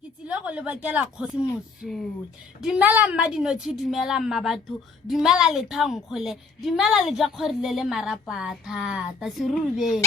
Ke tsile go le bakela kgosi mosole. Dumela mma dinotshe, dumela mma batho, dumela le thankgole, dumela le ja kgorile le marapa thata. Serurubele.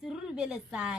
Serurubele sai.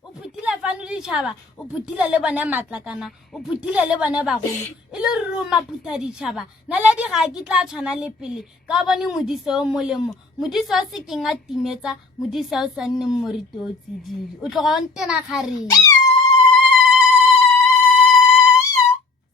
O phutile fano ditšhaba, o phutile le bone matlakana, o phutile le bone bagolo. E le ruri o maphuta ditšhaba. Naledi ga ke tla tshwana le pele ka bone modise o molemo. Modise o se keng a timetsa, modise o sa nneng moriti o tsididi. O tloga o ntena kgareng.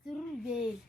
Serurubele.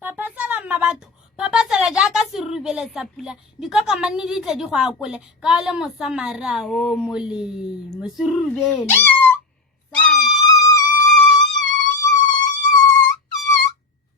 Papa sala mma batho. Papa sala jaaka serurubele sa pula dikokomane di tle di go akole ka le mosamara o molemo. Serurubele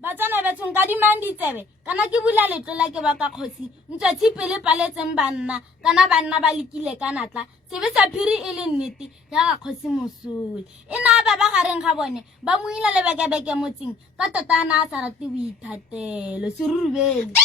batsana ba tsong ka dimandi tsebe kana ke bula letlola ke ba ka kgosi ntse tshipele paletseng banna kana banna ba lekile ka natla sebe sa phiri e le nnete ya ga kgosi mosole ena ba ba gareng ga bone ba moila le bekebeke motsing ka totana a sa rate boithatelo. Serurubele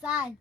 sai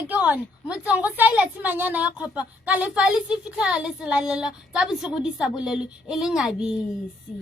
ke gone motseng go saile tshimanyana ya kgopa ka lefa le se fitlhela le selalelo tsa bosigo di sa bolelwe e le nyabesi.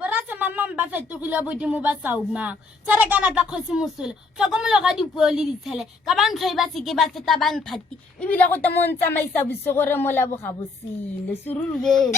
Boratse mamang ba fetogile bodimo ba sa umang tshware kana tla kgosi mosole tlhokomelo ga dipuo le ditshele ka bantlhoi ba seke ba feta ba nthati ebile go temong tsamaisa bosigo re mo leboga bosile. Serurubele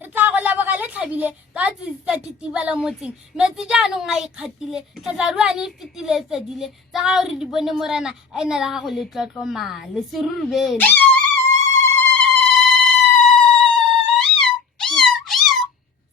re tla go leboga le tlhabile ka tsitsa titibala motseng metsi jaanong a ikgatile tlhatlaruane e fetile e fedile tsa ga gore di bone morena a ena la gago le tlotlomale. Serurubele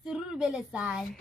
serurubele sai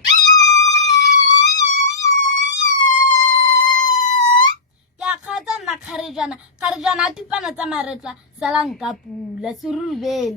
ke a kgatsa nna kgarejana a thupana tsa maretla salang ka pula. Serurubele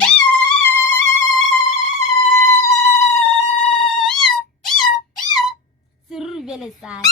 serurubele sai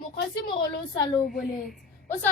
mokgosi mogolo o sa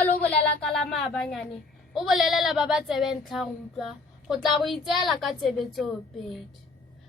lo bolela ka la maabanyane o bolelela ba ba tsebeng tlha go utlwa go tla go itseela ka tsebetsopedi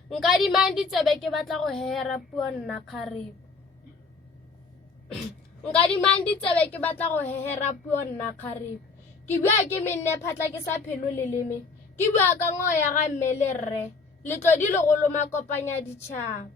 nka dimang ditsebe ke batla go hehera puo nna kgarebe nka dimang ditsebe ke batla go hehera puo nna kgarebe ke bua ke menne phatla ke sa phelo leleme ke bua ka ngao ya ga mme le rre letlodi legolo makopanya ditšhaba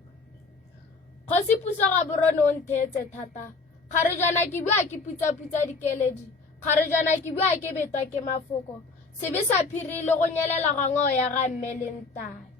kgosi puso ga borone o ntheetse thata kgarejana ke bua ke putsa dikeledi kgarejana ke bua ke betwa ke mafoko sebe sa phiri le go nyelela ga ngao ya ga mme le ntate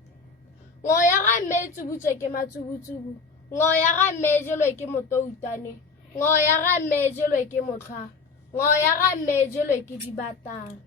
ngao ya ga mme e tsubutswe ke matsubutsubu ngao ya ga mme e jelwe ke motoutane ngao ya ga mme e jelwe ke motlhwa ngao ya ga mme e jelwe ke dibatana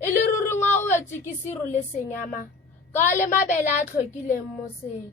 e le ruri ngao wetswe ke siro le senyama ka le mabele a tlhokileng mosedi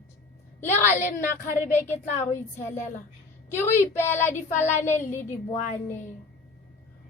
le ga le nna kgarebe ke tla go itshelela ke go ipeela difalaneng le diboaneng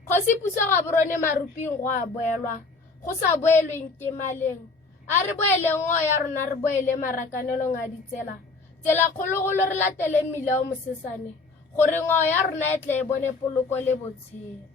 kgosi puso ga borone maruping go a boelwa go sa boelweng ke maleng a re boeleng ngao ya rona re boele marakanelong a ditsela tsela kgologolo re latele mmila o mosesane gore ngao ya rona e tle e bone poloko le botshelo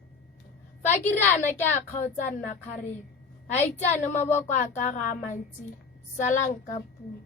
fa ke riana ke a kgaotsa nna kgarebe a itsane maboko a ka ga a mantsi salang ka puo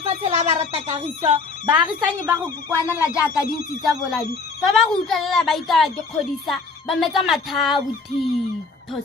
fatsela ba rata kagiso baagisanye ba go kukwanela jaaka dintsi tsa boladu fa ba go utlwelela ba ikala ke kgodisa ba metsa matha a bothitho.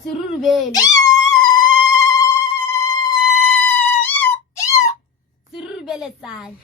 Serurubele sai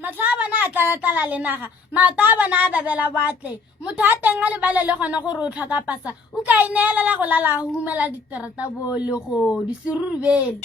matlha a bona a tlalatala le naga maoto a bona a babela boatle motho a teng a lebale le gona gore o tlhoka pasa o ka ineelela go lala a humela diterata bo le godi. Serurubele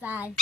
sai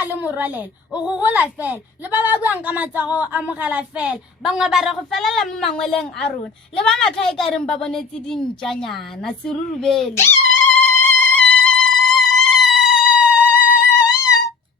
na le morwalela o go gola fela le ba ba buang ka matsago a mogala fela bangwe ba re go felela mo mangweleng a rona le ba matlha e ka reng ba bonetse dintšanyana serurubele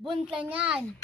bontlenyane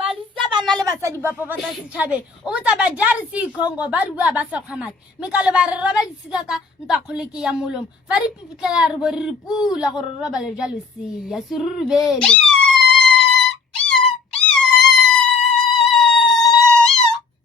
wa lisa bana le basadi ba popota setšhabeng o botsa ba jare se ikhongo ba re bua ba sa kgwamata mekalo ba re roba disika ka ntakgole ke ya molomo fa re pipitlela re bo re pula gore roba le jalo seya serurubele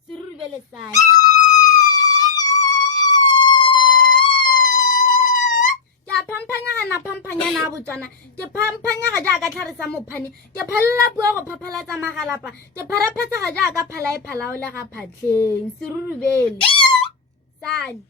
serurubele sai pampanya na botswana ke pampanya ga jaaka tlhare sa mophane ke phalela bua go phaphalatsa magalapa ke pharaphatsa ga jaaka phala e phalao le ga phatlheng serurubele sane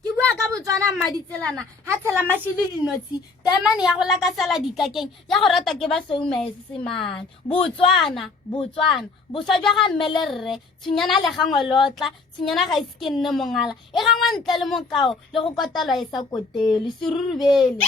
ke bua ka botswana mmaditselana ha tshela mashile dinotshi taemane ya go lakasala dikakeng ya go rata ke ba soumesemane botswana boswa jwa ga mmele rre tshunyana le gangwe lotla tshunyana ga ise ke nne mongala e gangwa ntle le mokao le go kotelwa e sa kotele serurubele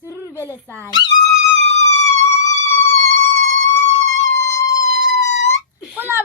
serurubele sai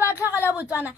ba tlhagela botswana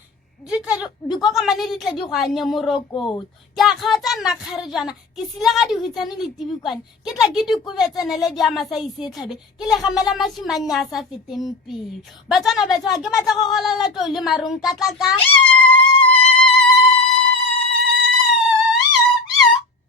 dikokomane di tla di go anye morokotso ke a kgatsa nna kgare jana ke sile ga dihwitsane le tibikwane ke tla ke dikobetsenele di ama sa ise e tlhabe ke le gamela mašimanya a sa feteng pelo batswana betso ga ke batla go golela tlou le marong ka tla ka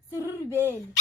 serurubele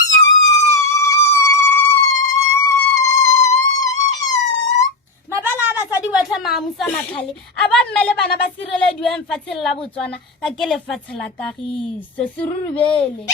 botlhe maamusa matlhale a ba mmele bana ba sirelediweng fatshe la botswana ka ke lefatshe la kagiso serurubele